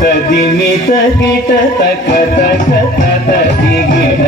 ತದಿಮಿತ ಗಿಟ ತಕ ತಕ ತದಿಗಿಣ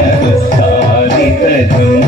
ತಾರಿತ ಜುಂ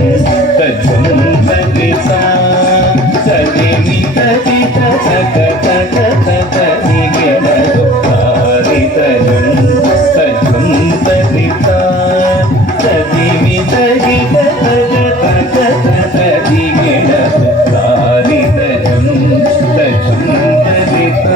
ತಜುಂ ತದಿಸ ತದಿಮಿತ ಗಿಟ ತಕ ತಕ ತದಿಗಿಣ ತಾರಿತ ಜುಂ ತಜುಂ ತದಿಸ ತದಿಮಿತ ಗಿಟ ತಕ ತಕ ತದಿಗಿಣ ತಾರಿತ ಜುಂ ತಜುಂ ತದಿಸ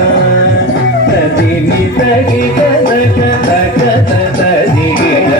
ತದಿಮಿತ ಗಿಟ ತಕ ತಕ ತದಿಗಿಣ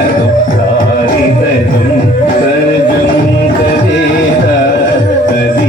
ತಾರಿತ ಜುಂ ತಜುಂ ತದಿಸ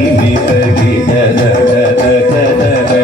ತದಿಮಿತ ಗಿಟ ತಕ ತಕ ತದಿಗಿಣ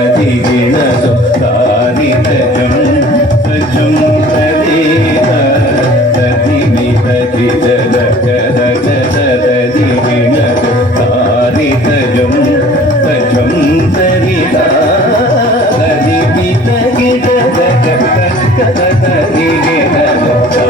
ತಾರಿತ ಜುಂ ತಜುಂ ತದಿಸ ತದಿಮಿತ ಗಿಟ ತಕ ತಕ ತದಿಗಿಣ ತಾರಿತ ಜುಂ ತಜುಂ ತದಿಸ ತದಿಮಿತ ಗಿಟ ತಕ ತಕ ತದಿಗಿಣ ತಾರಿತ ಜುಂ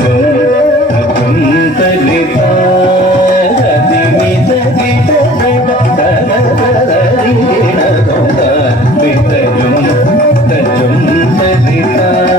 ತಜುಂ ತದಿಸ ತದಿಮಿತ ಗಿಟ ತಕ ತಕ ತದಿಗಿಣ ತಾರಿತ ಜುಂ ತಜುಂ ತದಿಸ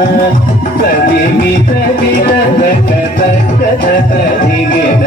ತದಿಮಿತ ಗಿಟ ತಕ ತಕ ತದಿಗಿಣ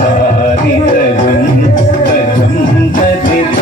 ತಾರಿತ ಜುಂ ತಜುಂ ತದಿಸ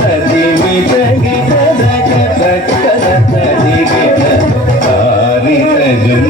ತದಿಮಿತ ಗಿಟ ತಕ ತಕ ತದಿಗಿಣ ತಾರಿತ ಜುಂ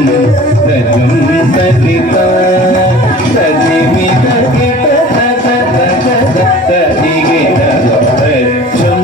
ತಜುಂ ತದಿಸ ತದಿಮಿತ ಗಿಟ ತಕ ತಕ ತದಿಗಿಣ ತಜುಂ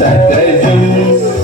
ತಜುಂ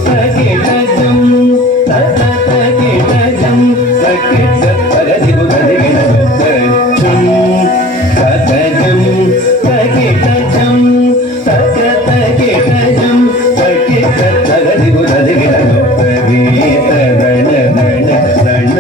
ತಗಿಟ ಜುಂ ತಕ ತಗಿಟ ಜುಂ ತಗಿಟ ತದಿಗು ತದಿಗಿಣ ತಜುಂ ತಜುಂ ತಗಿಟ ಜುಂ ತಕ ತಗಿಟ ಜುಂ ತಗಿಟ ತದಿಗು ತದಿಗಿಣ ತಗೀತ ದಣ ದಣ ದಣ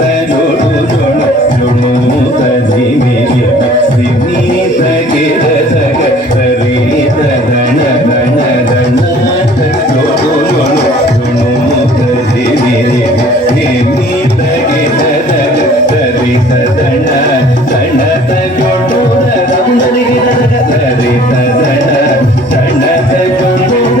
ತಜೋಡು ಜೋಣ ಜೋಣು ತದಿಮಿಯ ಸಿನಿ ತಗಿಟ ತಗ ತರೀತ ದಣ ದಣ ದಣ ತಜೋಡು ಜೋಣ ಜೋಣು ತದಿಮಿಯ ನಿಮಿ ತಗಿಟ ತಗ ತರೀತ ದಣ ದಣ ತಜೋಡು